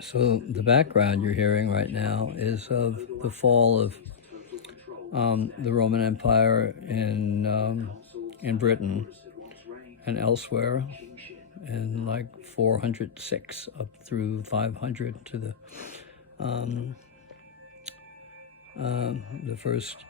So the background you're hearing right now is of the fall of the Roman Empire in Britain and elsewhere, in like 406 up through 500 to the first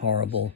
horrible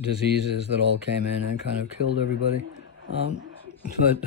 diseases that all came in and kind of killed everybody. But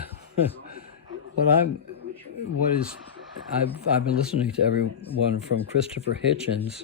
I've been listening to everyone from Christopher Hitchens,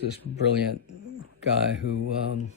this brilliant guy who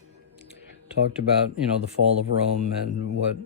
talked about the fall of Rome and what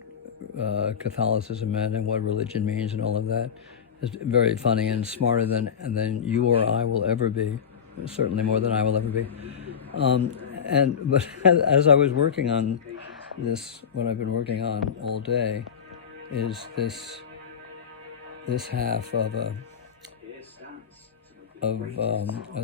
Catholicism meant and what religion means and all of that. It's very funny and smarter than you or I will ever be, certainly more than I will ever be. But as I was working on this, what I've been working on all day is this half of a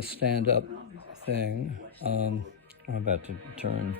stand-up thing. I'm about to turn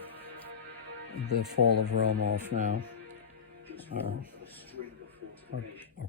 the fall of Rome off now, or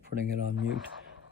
putting it on mute.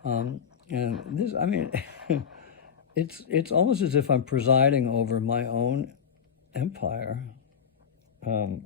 And this, I mean, it's almost as if I'm presiding over my own empire. And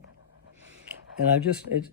I just, you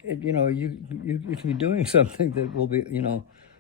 can be doing something that will be,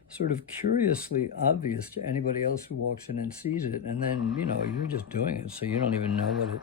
sort of curiously obvious to anybody else who walks in and sees it, and then, you're just doing it, so you don't even know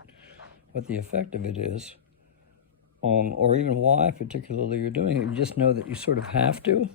what the effect of it is, or even why particularly you're doing it. You just know that you sort of have to.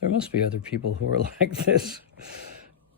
There must be other people who are like this.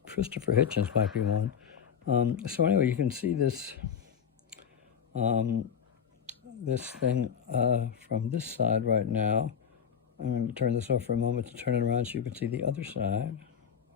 Christopher Hitchens might be one. So anyway, you can see this this thing from this side right now. I'm going to turn this off for a moment to turn it around so you can see the other side.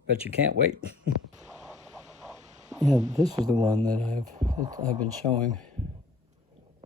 Bet you can't wait. Yeah, this is the one that I've been showing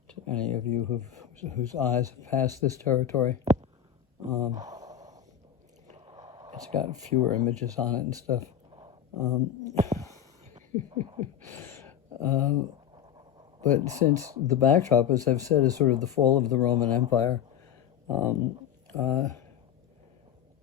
to any of you whose eyes have passed this territory. It's got fewer images on it and stuff. But since the backdrop, as I've said, is sort of the fall of the Roman Empire,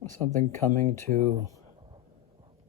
something coming to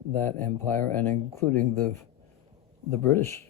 that empire, and including the British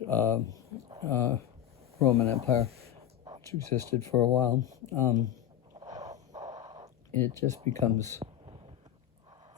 Roman Empire, which existed for a while, it just becomes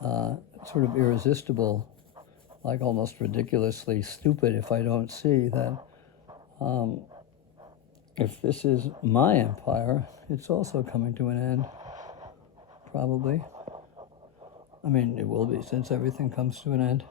sort of irresistible, like almost ridiculously stupid if I don't see that if this is my empire, it's also coming to an end, probably. I mean, it will be, since everything comes to an end.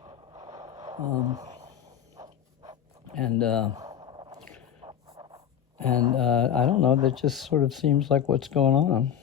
I don't know, that just sort of seems like what's going on.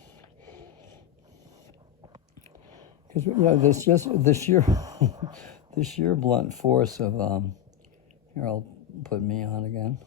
Because this sheer the sheer blunt force of here, I'll put me on again,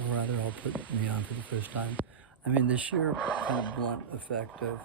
or rather I'll put me on for the first time. I mean, the sheer kind of blunt effect of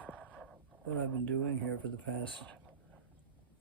what I've been doing here for the past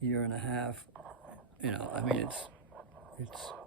year and a half, I mean, it's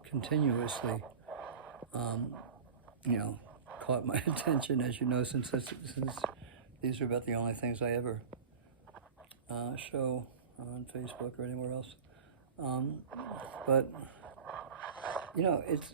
continuously caught my attention, as you know, since these are about the only things I ever show on Facebook or anywhere else. But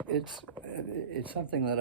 it's something that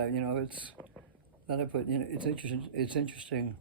it's interesting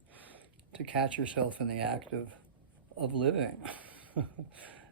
to catch yourself in the act of living,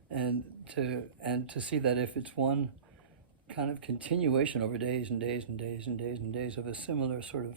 and to see that if it's one kind of continuation over days and days and days and days and days of a similar sort of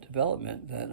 development, that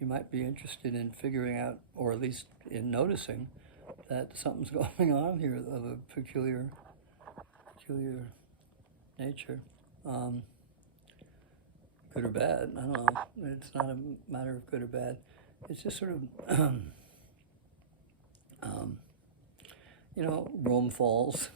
you might be interested in figuring out, or at least in noticing, that something's going on here of a peculiar nature, good or bad. I don't know. It's not a matter of good or bad. It's just sort of, Rome falls,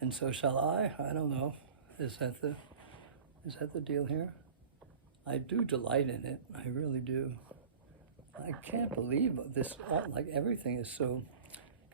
and so shall I. I don't know. Is that the deal here? I do delight in it. I really do. I can't believe this. Like, everything is so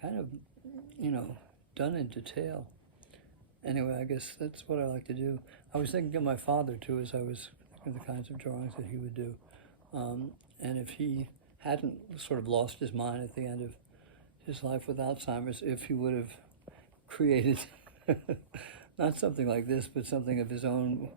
kind of, done in detail. Anyway, I guess that's what I like to do. I was thinking of my father too, as I was thinking of the kinds of drawings that he would do. And if he hadn't sort of lost his mind at the end of his life with Alzheimer's, if he would have created not something like this, but something of his own,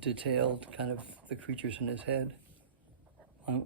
detailed kind of the creatures in his head.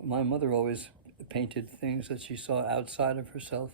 My mother always painted things that she saw outside of herself.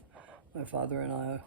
My father and I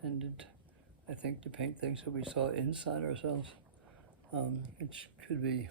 tended, I think, to paint things that we saw inside ourselves, which could be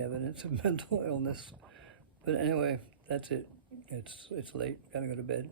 evidence of mental illness. But anyway, that's it. It's late. Gotta go to bed.